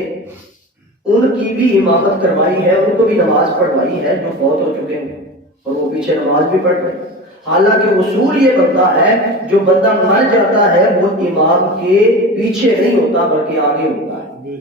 ان کی بھی امامت کروائی ہے، ان کو بھی نماز پڑھوائی ہے جو فوت ہو چکے ہیں اور وہ پیچھے نماز بھی پڑھ رہے ہیں۔ حالانکہ اصول یہ بنتا ہے جو بندہ مر جاتا ہے وہ امام کے پیچھے نہیں ہوتا بلکہ آگے ہوتا ہے۔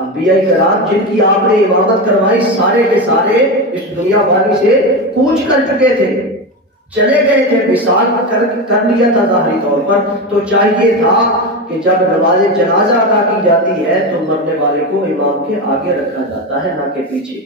انبیاء کرام جن کی آپ نے امامت کروائی سارے کے سارے اس دنیا بانی سے کوچ کر چکے تھے، چلے گئے تھے، وصال کر لیا تھا ظاہری طور پر. تو چاہیے تھا کہ جب نماز جنازہ ادا کی جاتی ہے تو مرنے والے کو امام کے آگے رکھا جاتا ہے، نہ کہ پیچھے.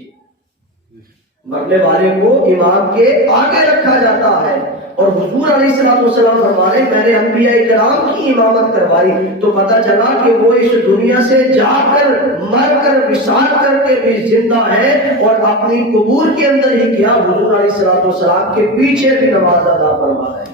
مرنے والے کو امام کے آگے رکھا جاتا ہے. اور حضور علیہ السلام فرمانے میں نے انبیاء کرام کی امامت کروائی تو پتہ چلا کہ وہ اس دنیا سے جا کر مر کر وصال کر کے بھی زندہ ہے، اور اپنی قبور کے اندر ہی کیا حضور علیہ السلام کے پیچھے بھی نماز ادا فرما ہے.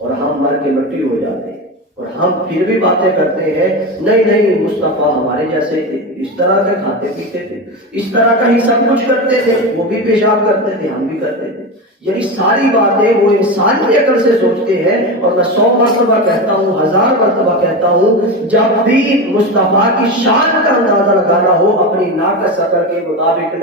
اور ہم مر کے مٹی ہو جاتے ہیں اور ہم پھر بھی باتیں کرتے ہیں نہیں مصطفیٰ ہمارے جیسے تھے، اس طرح کے کھاتے پیتے تھے، اس طرح کا ہی سب کچھ کرتے تھے، وہ بھی پیشاب کرتے تھے، ہم بھی کرتے تھے. یعنی ساری باتیں وہ انسان کی عقل سے سوچتے ہیں. اور میں 100 مرتبہ کہتا ہوں، 1000 مرتبہ کہتا ہوں، جب بھی مصطفیٰ کی شان کا اندازہ لگانا ہو اپنی ناقص عقل کے مطابق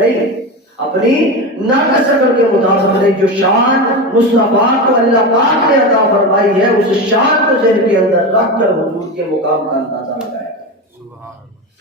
نہیں، اپنی ناقص عقل کے مطابق نہیں. جو شان مصطفیٰ کو اللہ پاک نے عطا فرمائی ہے اس شان کو ذہن کے اندر رکھ کر حضور کے مقام کا اندازہ لگائے،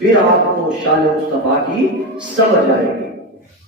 پھر آپ کو شان مصطفیٰ کی سمجھ آئے گی.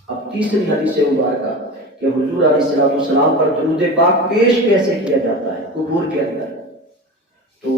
اب تیسری حدیث مبارکہ کہ حضور علیہ السلام پر درود پاک پیش کیسے کیا جاتا ہے قبور کے اندر. تو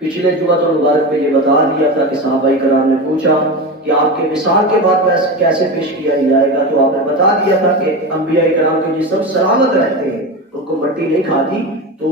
پچھلے جمعہ المبارک میں یہ بتا دیا تھا کہ صحابہ کرام نے پوچھا کہ آپ کے وصال کے بعد کیسے پیش کیا جائے گا. تو آپ نے بتا دیا تھا کہ انبیاء کرام کے جسم سلامت رہتے ہیں، ان کو مٹی نہیں کھاتی، تو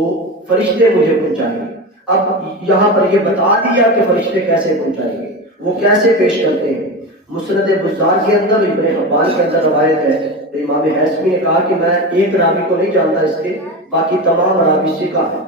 فرشتے مجھے پہنچائیں گے. اب یہاں پر یہ بتا دیا کہ فرشتے کیسے پہنچائیں گے، وہ کیسے پیش کرتے ہیں. مسند بزار کے اندر، ابن حبان کے اندر روایت ہے، امام حیثمی نے کہا کہ میں ایک راوی کو نہیں جانتا اس کے، باقی تمام راوی ثقہ ہیں.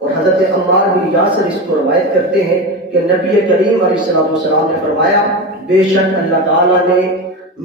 اور حضرت عمار بن یاسر اس کو روایت کرتے ہیں کہ نبی کریم علیہ السلام نے فرمایا بے شک اللہ تعالیٰ نے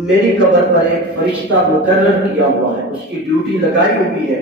میری قبر پر ایک فرشتہ مقرر کیا ہوا ہے، اس کی ڈیوٹی لگائی ہوئی ہے،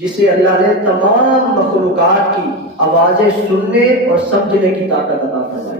جسے اللہ نے تمام مخلوقات کی آوازیں سننے اور سمجھنے کی طاقت عطا فرمائی.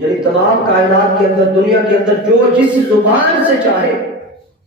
یعنی تمام کائنات کے اندر، دنیا کے اندر جو جس زبان سے چاہے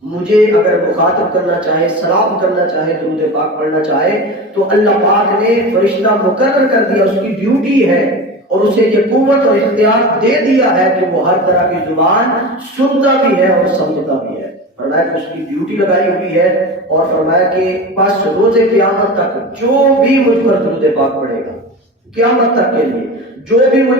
مجھے اگر مخاطب کرنا چاہے، سلام کرنا چاہے، درود پاک پڑھنا چاہے، تو اللہ پاک نے فرشتہ مقرر کر دیا، اس کی ڈیوٹی ہے، اور اسے یہ قوت اور اختیار دے دیا ہے کہ وہ ہر طرح کی زبان سنتا بھی ہے اور سمجھتا بھی ہے. فرمایا کہ اس کی ڈیوٹی لگائی ہوئی ہے. اور فرمایا کہ پس روز قیامت تک جو بھی مجھ پر درود پاک پڑھے گا، قیامت تک کے لیے جو بھی مجھ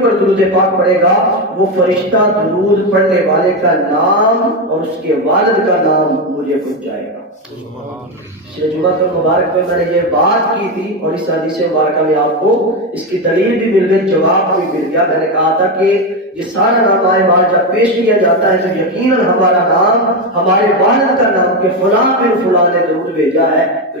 پر درود پاک پڑھے گا، وہ فرشتہ درود پڑھنے والے کا نام اور اس کے والد کا نام مجھے پہنچائے گا. پچھلے جمعہ مبارک میں نے یہ بات کی تھی، اور اس حدیث مبارکہ میں آپ کو اس کی دلیل بھی مل گئی، جواب بھی مل گیا. میں نے کہا تھا کہ یہ سارا نام مال جب پیش کیا جاتا ہے تو یقیناً ہمارا نام، ہمارے والد کا نام کہ فلاں بن فلاں نے درود بھیجا ہے. تو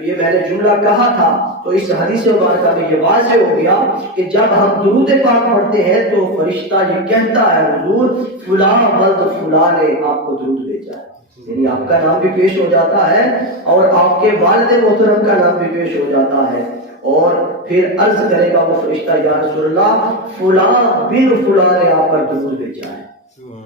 یہ میں نے جملہ کہا تھا. تو اس حدیث مبارکہ میں یہ واضح ہو گیا کہ جب ہم درود پاک پڑھتے ہیں تو فرشتہ یہ کہتا ہے حضور فلاں ولد فلاں نے آپ کو درود بھیجا ہے، یعنی آپ کا نام بھی پیش ہو جاتا ہے اور آپ کے والد محترم کا نام بھی پیش ہو جاتا ہے. اور پھر عرض کرے گا وہ فرشتہ یا رسول اللہ فلاں بن فلاں نے آپ پر درود بھیجا ہے،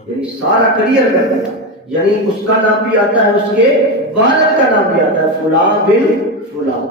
یعنی سارا کلیئر کر دیا. یعنی اس کا نام بھی آتا ہے، اس کے والد کا نام بھی آتا ہے، فلاں بن فلاں،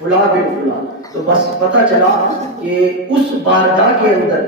فلاں بن فلاں. تو بس پتہ چلا کہ اس بارگاہ کے اندر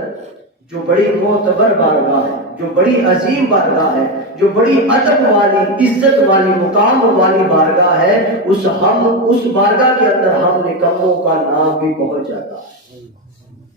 جو بڑی معتبر بارگاہ ہے، جو بڑی عظیم بارگاہ ہے، جو بڑی ادب والی، عزت والی، مقام والی بارگاہ ہے، اس بارگاہ کے اندر ہم نکموں کا نام بھی پہنچ جاتا ہے.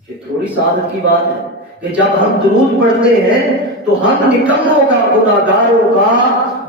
یہ تھوڑی سعادت کی بات ہے کہ جب ہم درود پڑھتے ہیں تو ہم نکموں کا، گناہگاروں کا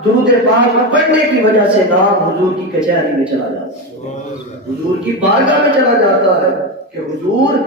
درود پاک پڑھنے کی وجہ سے نام حضور کی کچہری میں چلا جاتا ہے، حضور کی بارگاہ میں چلا جاتا ہے کہ حضور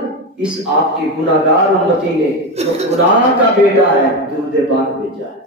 اس آپ کے گناہگار امتی نے جو خدا کا بیٹا ہے درود پاک بھیجا ہے.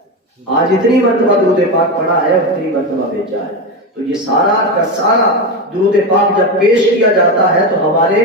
آج اتنی مرتبہ درود پاک پڑھا ہے، اتنی مرتبہ بھیجا ہے. تو یہ سارا کا سارا درود پاک جب پیش کیا جاتا ہے تو ہمارے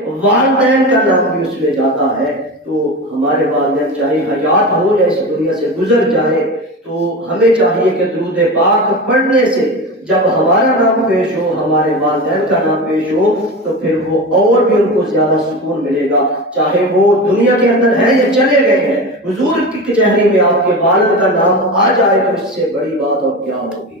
والدین کا نام بھی اس میں جاتا ہے. تو ہمارے والدین چاہے حیات ہو یا اس دنیا سے گزر جائے، تو ہمیں چاہیے کہ درود پاک پڑھنے سے جب ہمارا نام پیش ہو، ہمارے والدین کا نام پیش ہو، تو پھر وہ اور بھی ان کو زیادہ سکون ملے گا، چاہے وہ دنیا کے اندر ہے یا چلے گئے ہیں. حضور کی کچہری میں آپ کے والد کا نام آ جائے تو اس سے بڑی بات اور کیا ہوگی.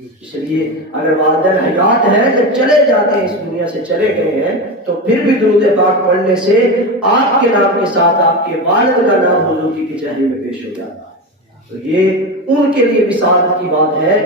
اس لیے اگر والدین حیات ہیں جب چلے جاتے ہیں، اس دنیا سے چلے گئے ہیں، تو پھر بھی درود پاک پڑھنے سے آپ کے نام کے ساتھ آپ کے والد کا نام حضور کی کچہری میں پیش ہو جاتا ہے۔ تو یہ ان کے لیے بھی سعادت کی بات ہے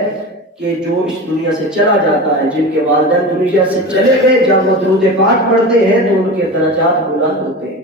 کہ جو اس دنیا سے چلا جاتا ہے، جن کے والدین دنیا سے چلے گئے، جب وہ درود پاک پڑھتے ہیں تو ان کے درجات بلند ہوتے ہیں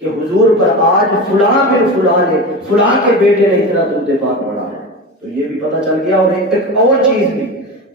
کہ حضور پر آج فلاں بن فلاں نے، فلاں کے بیٹے نے اتنا درود پاک پڑھا ہے۔ تو یہ بھی پتہ چل گیا۔ اور ایک اور چیز بھی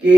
کہ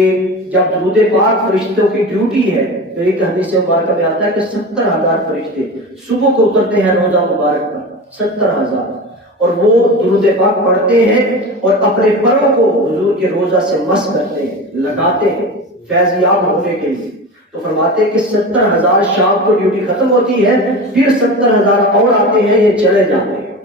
جب درود پاک فرشتوں کی ڈیوٹی ہے، تو ایک حدیث مبارکہ میں آتا ہے کہ 70,000 فرشتے صبح کو اترتے ہیں روزہ مبارک پر، 70,000، اور وہ درود پاک پڑھتے ہیں اور اپنے پروں کو حضور کے روزہ سے مس کرتے ہیں، لگاتے ہیں فیض یاب ہونے کے لیے۔ تو فرماتے ہیں کہ 70,000 شام کو ڈیوٹی ختم ہوتی ہے، پھر 70,000 اور آتے ہیں، یہ چلے جاتے ہیں،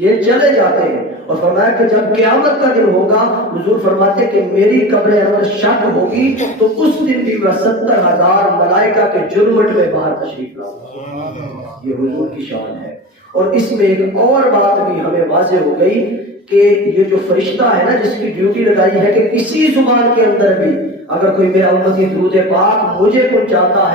یہ چلے جاتے ہیں۔ اور فرمایا کہ جب قیامت کا دن ہوگا، حضور فرماتے کہ میری قبر اگر شک ہوگی تو اس دن بھی وہ 70,000 ملائکہ کے جرمٹ میں باہر تشریف لاؤں۔ یہ حضور کی شان ہے۔ اور اس میں ایک اور بات بھی ہمیں واضح ہو گئی کہ یہ جو فرشتہ ہے نا، جس کی ڈیوٹی لگائی ہے کہ کسی زبان کے اندر بھی اگر کوئی میرا امتی درود پاک مجھے پہنچاتا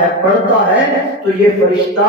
ہے، پڑھتا ہے، تو یہ فرشتہ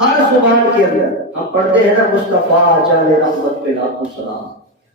ہر زبان کے اندر، ہم پڑھتے ہیں نا مصطفیٰ جان رحمت پہ لاکھوں سلام،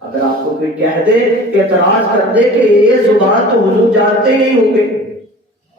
اگر آپ کو کوئی کہہ دے، اعتراض کر دے کہ یہ زبان تو حضور جانتے نہیں ہوں گے،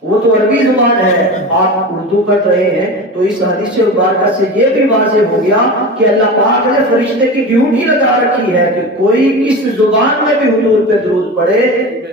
وہ تو عربی زبان ہے، آپ اردو پڑھ رہے ہیں، تو اس حدیث مبارکہ سے یہ بھی واضح ہو گیا کہ اللہ پاک نے فرشتے کی ڈیوٹی لگا رکھی ہے کہ کوئی کس زبان میں بھی حضور پہ درود پڑھے،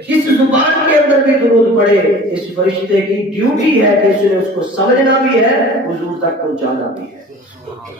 جس زبان کے اندر بھی درود پڑھے، اس فرشتے کی ڈیوٹی ہے کہ اس نے اس کو سمجھنا بھی ہے، حضور تک پہنچانا بھی ہے۔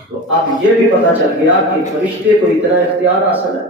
تو اب یہ بھی پتہ چل گیا کہ فرشتے کو اتنا اختیار حاصل ہے،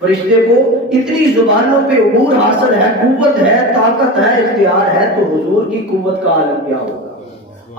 فرشتے کو اتنی زبانوں پہ عبور حاصل ہے، قوت ہے، طاقت ہے، اختیار ہے، تو حضور کی قوت کا عالم کیا ہوگا،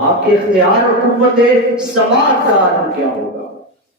آپ کے اختیار اور قوت سماعت کا عالم کیا ہوگا۔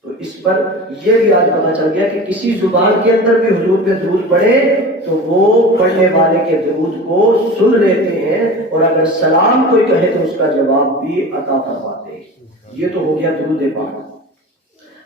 تو اس پر یہ بھی آج پتہ چل گیا کہ کسی زبان کے اندر بھی حضور پہ درود پڑھے تو وہ پڑھنے والے کے درود کو سن لیتے ہیں، اور اگر سلام کوئی کہے تو اس کا جواب بھی عطا فرماتے ہیں۔ یہ تو ہو گیا درود پاک۔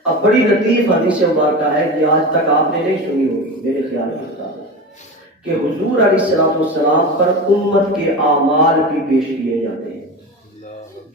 اب بڑی لطیف حدیث مبارکہ ہے کہ آج تک آپ نے نہیں سنی ہوگی میرے خیال میں، کہ حضور علیہ السلام پر امت کے اعمال بھی پیش کیے جاتے ہیں۔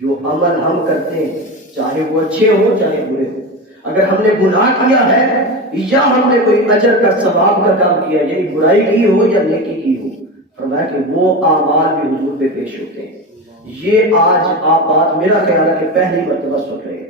جو عمل ہم کرتے ہیں، چاہے وہ اچھے ہوں چاہے برے ہوں، اگر ہم نے گناہ کیا ہے یا ہم نے کوئی اجر کا ثواب کا کام کیا، یعنی برائی کی ہو یا نیکی کی ہو، فرمایا کہ وہ اعمال بھی حضور پہ پیش ہوتے ہیں۔ یہ آج آپ بات میرا خیال ہے کہ پہلی مرتبہ سن رہے ہیں،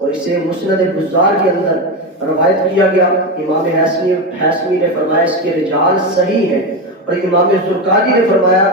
اور اسے مسند بزار کے اندر روایت کیا گیا۔ امام حیثمی نے فرمایا اس کے رجال صحیح ہیں، اور امام زرقانی نے فرمایا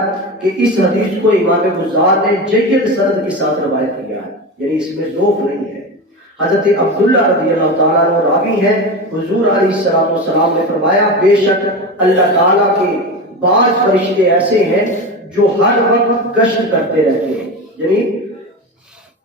کہ اس حدیث کو امام بزار نے جید سند کے ساتھ روایت کیا ہے، یعنی اس میں ضعف نہیں ہے۔ حضرت عبداللہ رضی اللہ تعالیٰ عنہ راوی ہے، حضور علیہ السلام نے فرمایا بے شک اللہ تعالیٰ کے بعض فرشتے ایسے ہیں جو ہر وقت گشت کرتے رہتے ہیں، یعنی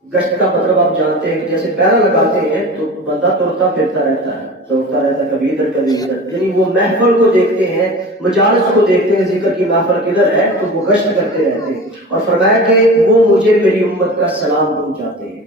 گشت کا مطلب آپ جانتے ہیں کہ جیسے پیرا لگاتے ہیں تو بندہ توڑتا پھرتا رہتا ہے، توڑتا رہتا ہے کبھی ادھر کبھی ادھر، یعنی وہ محفل کو دیکھتے ہیں، مجالس کو دیکھتے ہیں، ذکر کی محفل کدھر ہے تو وہ گشت کرتے رہتے ہیں۔ اور فرمایا کہ وہ مجھے میری امت کا سلام پہنچاتے ہیں،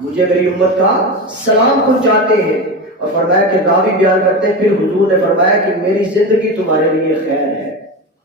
مجھے میری امت کا سلام پہنچاتے ہیں۔ اور فرمایا کہ راوی بیان کرتے ہیں پھر حضور نے فرمایا کہ میری زندگی تمہارے لیے خیر ہے،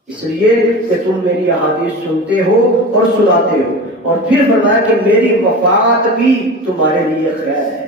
اس لیے کہ تم میری احادیث سنتے ہو اور سناتے ہو، اور پھر فرمایا کہ میری وفات بھی تمہارے لیے خیر ہے،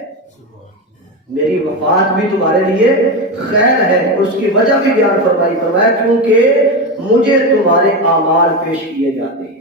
میری وفات بھی تمہارے لیے خیر ہے۔ اور اس کی وجہ بھی بیان فرمائی، فرمایا کیونکہ مجھے تمہارے اعمال پیش کیے جاتے ہیں۔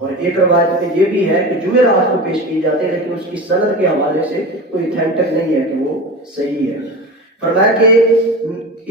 اور ایک روایت میں یہ بھی ہے کہ جمعرات کو پیش کیے جاتے ہیں، لیکن اس کی سند کے حوالے سے کوئی اتھینٹک نہیں ہے کہ وہ صحیح ہے۔ فرمایا کہ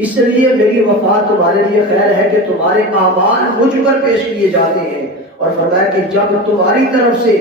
اس لیے میری وفات تمہارے لیے خیر ہے کہ تمہارے اعمال مجھ پر پیش کیے جاتے ہیں۔ اور فرمایا کہ جب تمہاری طرف سے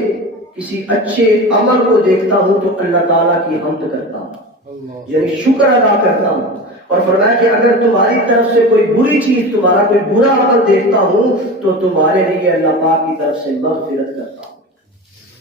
کسی اچھے عمل کو دیکھتا ہوں تو اللہ تعالیٰ کی حمد کرتا ہوں، یعنی شکر ادا کرتا ہوں۔ اور فرمایا کہ اگر تمہاری طرف سے کوئی بری چیز، تمہارا کوئی برا عمل دیکھتا ہوں تو تمہارے لیے اللہ پاک کی طرف سے مغفرت کرتا ہوں،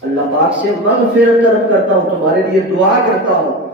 اللہ پاک سے مغفرت طلب کرتا ہوں، تمہارے لیے دعا کرتا ہوں۔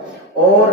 اور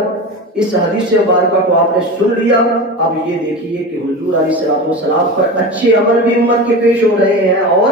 اس حدیث مبارکہ کو آپ نے سن لیا، اب یہ دیکھیے کہ حضور علیہ السلام پر اچھے عمل بھی امت کے پیش ہو رہے ہیں اور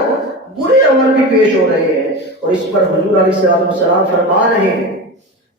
برے عمل بھی پیش ہو رہے ہیں، اور اس پر حضور علیہ السلام فرما رہے ہیں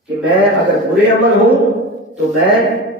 کہ میں اگر برے عمل ہوں تو میں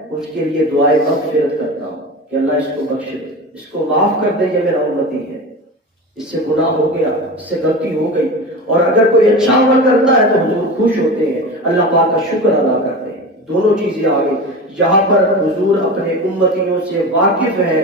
اس کے لیے دعائے مغفرت کرتا ہوں، کہ اللہ اس کو بخش دے، اس کو معاف کر دے، یہ میرا امتی ہے، اس سے گناہ ہو گیا، اس سے غلطی ہو گئی۔ اور اگر کوئی اچھا عمل کرتا ہے تو حضور خوش ہوتے ہیں، اللہ پاک کا شکر ادا کرتے ہیں۔ دونوں چیزیں آ گئی۔ یہاں پر حضور اپنے امتیوں سے واقف ہے،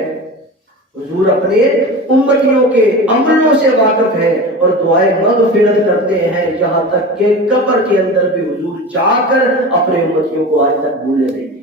حضور اپنے امتیوں کے عملوں سے واقف ہے اور دعائیں مغفرت کرتے ہیں، یہاں تک کہ قبر کے اندر بھی حضور جا کر اپنے امتیوں کو آج تک بھولے نہیں ہیں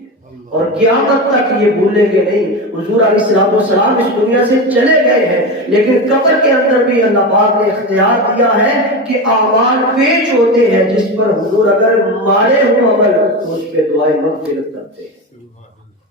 اور قیامت تک یہ بھولیں گے نہیں۔ حضور علیہ السلام اس دنیا سے چلے گئے ہیں، لیکن قبر کے اندر بھی اللہ پاک نے اختیار دیا ہے کہ اعمال پیش ہوتے ہیں جس پر حضور اگر مارے ہو عمل تو اس پہ دعائیں مغفرت کرتے ہیں۔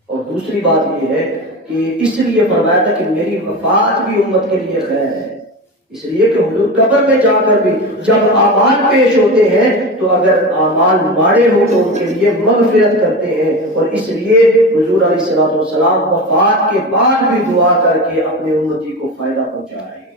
اور دوسری بات یہ ہے کہ اس لیے فرمایا تھا کہ میری وفات بھی امت کے لیے خیر ہے، اس لیے کہ حضور قبر میں جا کر بھی جب اعمال پیش ہوتے ہیں تو اگر اعمال ماڑے ہو تو ان کے لیے مغفرت کرتے ہیں، اور اس لیے حضور علیہ السلام وفات کے بعد بھی دعا کر کے اپنے امتی کو فائدہ پہنچا رہے ہیں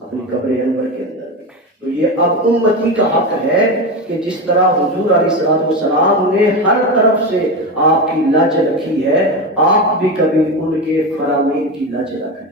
اپنی قبر انور کے اندر بھی۔ تو یہ اب امتی کا حق ہے کہ جس طرح حضور علیہ السلام نے ہر طرف سے آپ کی لج رکھی ہے، آپ بھی کبھی ان کے فرامین کی لج رکھیں،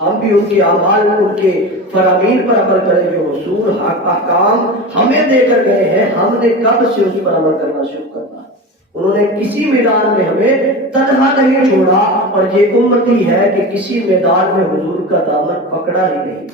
ہم بھی ان کے اعمال، ان کے فرامین پر عمل کریں جو حضور احکام ہمیں دے کر گئے ہیں، ہم نے کب سے اس پر عمل کرنا شروع کرنا ہے۔ انہوں نے کسی میدان میں ہمیں تنہا نہیں چھوڑا، اور یہ امتی ہے کہ کسی میدان میں حضور کا دامن پکڑا ہی نہیں۔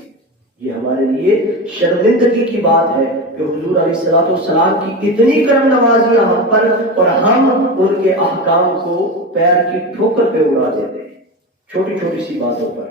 یہ ہمارے لیے شرمندگی کی بات ہے کہ حضور علیہ السلام کی اتنی کرم نوازیاں ہم پر اور ہم ان کے احکام کو پیر کی ٹھوکر پہ اڑا دیتے ہیں چھوٹی چھوٹی سی باتوں پر۔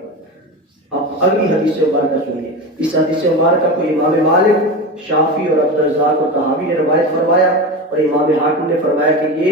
اب اگلی حدیث مبارکہ سنیے۔ اس حدیث مبارکہ کو امام مالک، شافعی اور عبدالرزاق اور طحاوی نے روایت فرمایا، اور امام حاکم نے فرمایا کہ یہ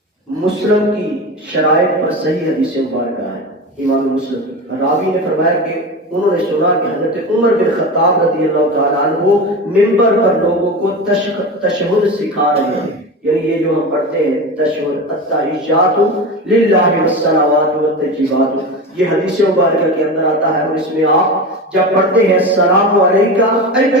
مسلم کی شرائط پر صحیح حدیث مبارکہ ہے۔ امام مسلم کی راوی نے فرمایا کہ انہوں نے سنا کہ حضرت عمر بن خطاب رضی اللہ تعالیٰ عنہ منبر پر لوگوں کو تشہد سکھا رہے ہیں، یعنی یہ جو ہم پڑھتے ہیں تشہد، التحیات للہ والصلوات والتجیبات، یہ حدیث مبارکہ کے اندر آتا ہے، اور اس میں آپ جب پڑھتے ہیں السلام علیکہ ایھا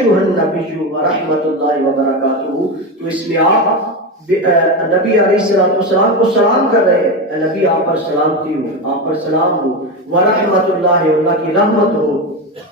النبی ورحمۃ اللہ وبرکاتہ، تو اس میں آپ نبی علیہ السلام کو سلام کر رہے ہیں، اے نبی آپ پر سلامتی ہو، آپ پر سلام ہو، ورحمۃ اللہ، اللہ کی رحمت ہو،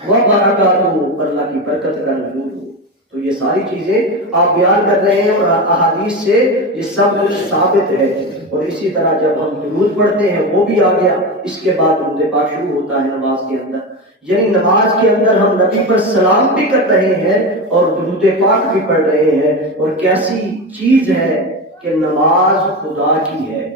وبرکاتہ، اللہ کی برکت کا نزول ہو۔ تو یہ ساری چیزیں آپ بیان کر رہے ہیں اور احادیث سے یہ سب کچھ ثابت ہے۔ اور اسی طرح جب ہم درود پڑھتے ہیں وہ بھی آ گیا، اس کے بعد درود پاک شروع ہوتا ہے نماز کے اندر، یعنی نماز کے اندر ہم نبی پر سلام بھی کر رہے ہیں اور درود پاک بھی پڑھ رہے ہیں۔ اور کیسی چیز ہے کہ نماز خدا کی ہے،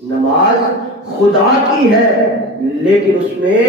نماز خدا کی ہے، لیکن اس میں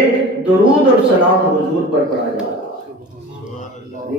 درود اور سلام حضور پر پڑھا جا رہا ہے۔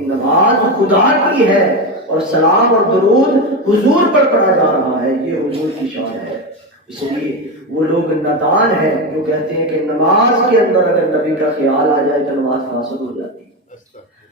نماز خدا کی ہے اور سلام اور درود حضور پر پڑھا جا رہا ہے، یہ حضور کی شان ہے۔ اس لیے وہ لوگ نادان ہیں جو کہتے ہیں کہ نماز کے اندر اگر نبی کا خیال آ جائے تو نماز فاسد ہو جاتی ہے۔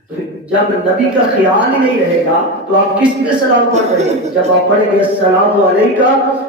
تو جب نبی کا خیال ہی نہیں رہے گا تو آپ کس پہ سلام پڑھ رہے ہیں؟ جب آپ پڑھیں گے السلام علیکہ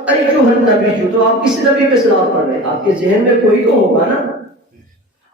ایھا النبی، تو آپ کس نبی پہ سلام پڑھ رہے ہیں؟ آپ کے ذہن میں کوئی تو ہوگا نا،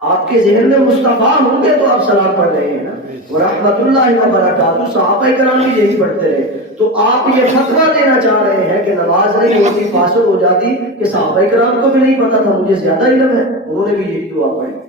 آپ کے ذہن میں مصطفیٰ ہوں گے تو آپ سلام پڑھ رہے ہیں نا، ورحمۃ اللہ وبرکاتہ، صحابہ کرام بھی یہی پڑھتے رہے۔ تو آپ یہ فتویٰ دینا چاہ رہے ہیں کہ نماز نہیں ہوتی، فاسد ہو جاتی، کہ صحابہ کرام کو بھی نہیں پتا تھا، مجھے زیادہ علم ہے، انہوں نے بھی یہی دعا پڑھی،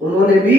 انہوں نے بھی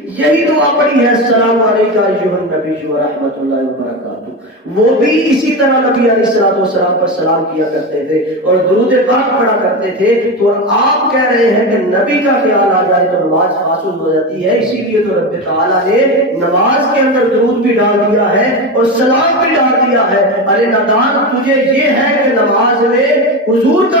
یہی دعا پڑھی ہے السلام علیکہ ایھا النبی ورحمۃ اللہ وبرکاتہ۔ وہ بھی اسی طرح نبی علیہ السلام پر سلام کیا کرتے تھے اور درود پاک پڑھا کرتے تھے۔ تو آپ کہہ رہے ہیں کہ نبی کا خیال آ جائے تو نماز فاسد ہو جاتی ہے، اسی لیے تو رب تعالیٰ نے نماز کے اندر درود بھی ڈال دیا ہے اور سلام بھی ڈال دیا ہے۔ ارے نادان، تجھے یہ ہے کہ نماز میں حضور کا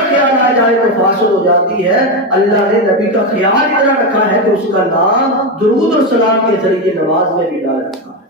خیال آ جائے تو فاسد ہو جاتی ہے، اللہ نے نبی کا خیال اتنا رکھا ہے کہ اس کا نام درود اور سلام کے ذریعے نماز میں بھی ڈال رکھا ہے۔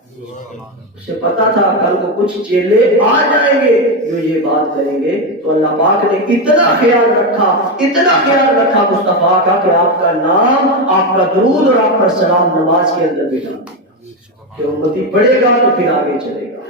اسے پتا تھا کل کو کچھ چیلے آ جائیں گے جو یہ بات کریں گے، تو اللہ پاک نے اتنا خیال رکھا مصطفیٰ کا کہ آپ کا نام، آپ کا درود اور آپ پر سلام نماز کے اندر بھی ڈال دیا کہ امتی پڑھے گا تو پھر آگے چلے گا۔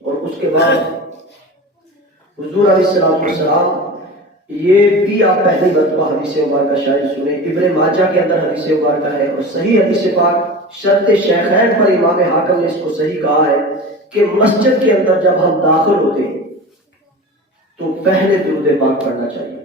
اور اس کے بعد حضور علیہ السلام، یہ بھی آپ پہلی مرتبہ حدیث مبارکہ شاید سنیں، ابن ماجہ کے اندر حدیث مبارکہ ہے اور صحیح حدیث پاک، شرط شیخین پر امام حاکم نے اس کو صحیح کہا ہے کہ مسجد کے اندر جب ہم داخل ہوتے ہیں تو پہلے درود پاک پڑھنا چاہیے۔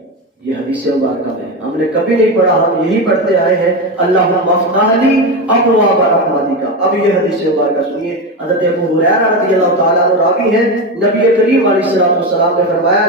یہ حدیث مبارکہ میں ہم نے کبھی نہیں پڑھا، ہم یہی پڑھتے آئے ہیں اللہم افتح لی ابواب رحمتک۔ اب یہ حدیث مبارکہ سنیے، حضرت ابو ہریرہ رضی اللہ تعالیٰ عنہ راوی ہیں، نبی کریم علیہ السلام نے فرمایا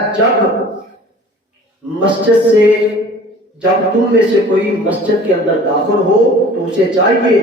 جب تم میں سے کوئی مسجد کے اندر داخل ہو تو اسے چاہیے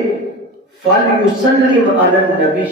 فَلْيُسَلِّمْ عَلَى النَّبِيِّ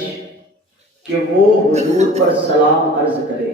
کہ وہ حضور پر سلام عرض کرے۔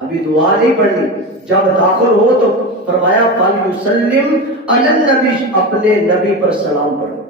ابھی دعا نہیں پڑھنی، جب داخل ہو تو فرمایا فَلْيُسَلِّمْ عَلَى النَّبِيِّ اپنے نبی پر سلام پڑھو،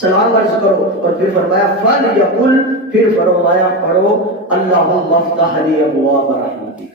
سلام عرض کرو، اور پھر فرمایا فَلْيَقُلْ پھر فرمایا پڑھو اللہم افتح لی ابواب رحمتک،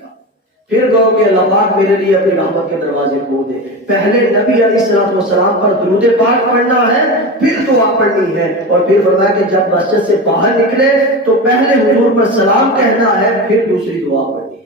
پھر کہو کہ اللہ پاک میرے لیے اپنی رحمت کے دروازے کھول دے۔ پہلے نبی علیہ السلام پر درود پاک پڑھنا ہے، پھر دعا پڑھنی ہے، اور پھر فرمایا کہ جب مسجد سے باہر نکلے تو پہلے حضور پر سلام کہنا ہے، پھر دوسری دعا پڑھنی ہے۔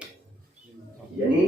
یعنی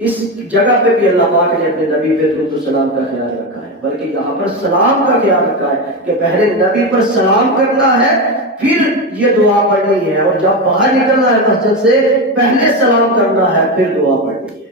اس جگہ پہ بھی اللہ پاک نے اپنے نبی پہ درود و سلام کا خیال رکھا ہے، بلکہ یہاں پر سلام کا خیال رکھا ہے کہ پہلے نبی پر سلام کرنا ہے، پھر یہ دعا پڑھنی ہے، اور جب باہر نکلنا ہے مسجد سے پہلے سلام کرنا ہے، پھر دعا پڑھنی ہے۔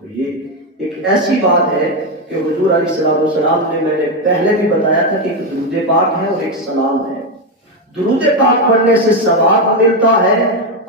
تو یہ ایک ایسی بات ہے کہ حضور علیہ السلام نے، میں نے پہلے بھی بتایا تھا کہ ایک درود پاک ہے اور ایک سلام ہے۔ درود پاک پڑھنے سے ثواب ملتا ہے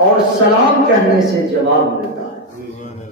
اور سلام کہنے سے جواب ملتا ہے۔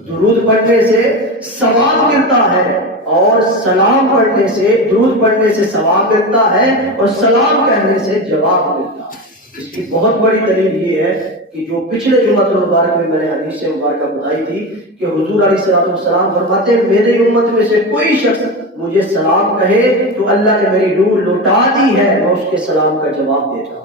درود پڑھنے سے ثواب ملتا ہے اور سلام پڑھنے سے، درود پڑھنے سے ثواب ملتا ہے اور سلام کہنے سے جواب ملتا ہے۔ اس کی بہت بڑی دلیل یہ ہے کہ جو پچھلے جمعۃ المبارک میں نے حدیث مبارکہ بتائی تھی کہ حضور علیہ السلام فرماتے ہیں میرے امت میں سے کوئی شخص مجھے سلام کہے تو اللہ نے میری روح لوٹا دی ہے، میں اس کے سلام کا جواب دیتا ہوں۔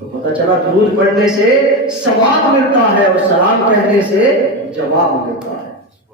تو پتہ چلا درود پڑھنے سے ثواب ملتا ہے اور سلام کہنے سے جواب ملتا ہے۔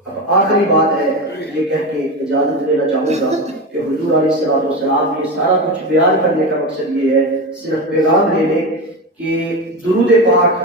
اب آخری بات ہے، یہ کہہ کے اجازت لینا چاہوں گا کہ حضور علیہ السلام یہ سارا کچھ بیان کرنے کا مقصد یہ ہے، صرف پیغام لے لیں کہ درود پاک،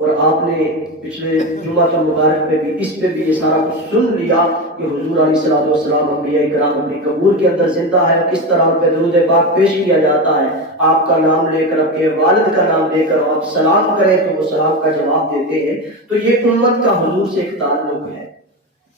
اور آپ نے پچھلے جمعہ المبارک پہ بھی اس پہ بھی یہ سارا کچھ سن لیا کہ حضور علیہ السلام انبیاء کرام اپنی قبور کے اندر زندہ ہے، کس طرح پہ درود پاک پیش کیا جاتا ہے، آپ کا نام لے کر، آپ کے والد کا نام لے کر آپ سلام کریں تو وہ سلام کا جواب دیتے ہیں۔ تو یہ امت کا حضور سے ایک تعلق ہے،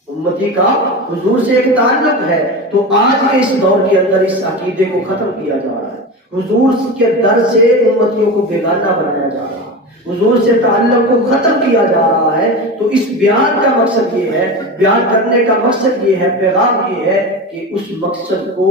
امتی کا حضور سے ایک تعلق ہے۔ تو آج کے اس دور کے اندر اس عقیدے کو ختم کیا جا رہا ہے، حضور کے در سے امتیوں کو بیگانہ بنایا جا رہا ہے، حضور سے تعلق کو ختم کیا جا رہا ہے۔ تو اس بیان کا مقصد یہ ہے، بیان کرنے کا مقصد یہ ہے، پیغام یہ ہے کہ اس مقصد کو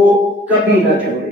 کبھی نہ چھوڑے۔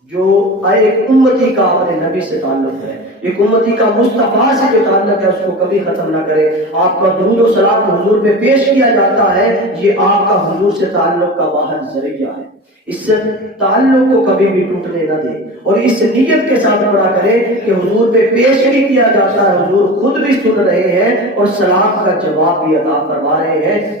جو ایک امتی کا اپنے نبی سے تعلق ہے، ایک امتی کا مصطفیٰ سے جو تعلق ہے، اس کو کبھی ختم نہ کرے۔ آپ کا درود و سلام حضور پہ پیش کیا جاتا ہے، یہ آپ کا حضور سے تعلق کا واحد ذریعہ ہے۔ اس سے تعلق کو کبھی بھی ٹوٹنے نہ دے، اور اس نیت کے ساتھ پڑھا کرے کہ حضور پہ پیش بھی کیا جاتا ہے، حضور خود بھی سن رہے ہیں اور سلام کا جواب بھی عطا فرما رہے ہیں۔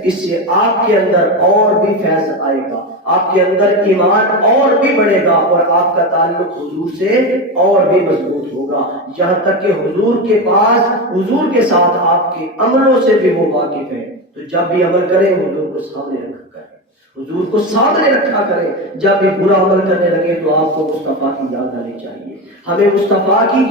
اس سے آپ کے اندر اور بھی فیض آئے گا، آپ کے اندر ایمان اور بھی بڑھے گا، اور آپ کا تعلق حضور سے اور بھی مضبوط ہوگا، یہاں تک کہ حضور کے پاس، حضور کے ساتھ آپ کے عملوں سے بھی وہ واقف ہے۔ تو جب بھی عمل کریں حضور کو سامنے رکھا کریں، حضور کو سامنے رکھا کریں۔ جب بھی برا عمل کرنے لگے تو آپ کو مصطفیٰ کی یاد آنی چاہیے، ہمیں مصطفیٰ کی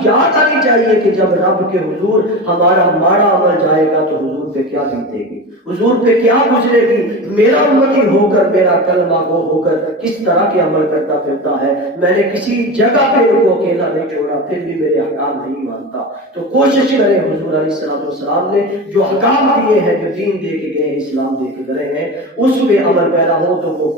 یاد آنی چاہیے کہ جب رب کے حضور ہمارا ماڑا عمل جائے گا تو حضور پہ کیا بیتے گی، حضور پہ کیا گزرے گی۔ میرا امتی ہو کر، میرا کلمہ گو ہو کر کس طرح کے عمل کرتا پھرتا ہے، میں نے کسی جگہ پہ ان کو اکیلا نہیں چھوڑا، پھر بھی میرے احکام نہیں مانتا۔ تو کوشش کریں، حضور علیہ السلام نے جو احکام دیے ہیں، جو دین دے کے گئے ہیں، اسلام دے کے گئے ہیں، اس پہ عمل پیدا ہو تو وہ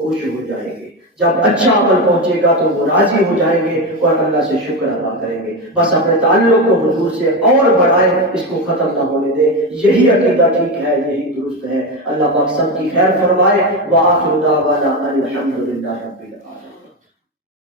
خوش ہو جائیں گے۔ جب اچھا عمل پہنچے گا تو وہ راضی ہو جائیں گے اور اللہ سے شکر ادا کریں گے۔ بس اپنے تعلق کو حضور سے اور بڑھائیں، اس کو ختم نہ ہونے دیں۔ یہی عقیدہ ٹھیک ہے، یہی درست ہے۔ اللہ پاک سب کی خیر فرمائے۔ وآخر دعوانا ان الحمد للہ رب العالمین۔